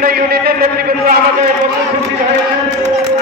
বিভিন্ন ইউনিটের নেতৃবৃন্দ আমাদের মধ্যে উপস্থিত হয়েছেন।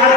আর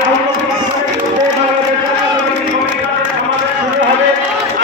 বাংলাদেশ জাতীয়তাবাদী সমাবেশ শুরু হবে।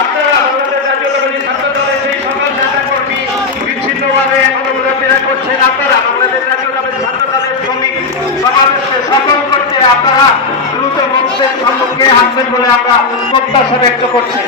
আপনারা বাংলাদেশ জাতীয়তাবাদী ছাত্র দলের সেই সকল নেতা কর্মী বিচ্ছিন্নভাবে এখনো ঘোরাফেরা করছেন। আপনারা বাংলাদেশ জাতীয়তাবাদী ছাত্র দলের শ্রমিক সমাবেশকে সফল করতে আপনারা দ্রুত মঞ্চের সম্মুখে আসবেন বলে আমরা প্রত্যাশা ব্যক্ত করছি।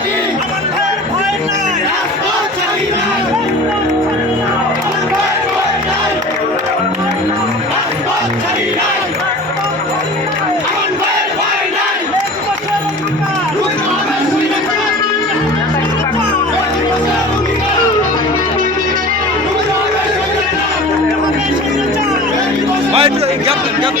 Gap,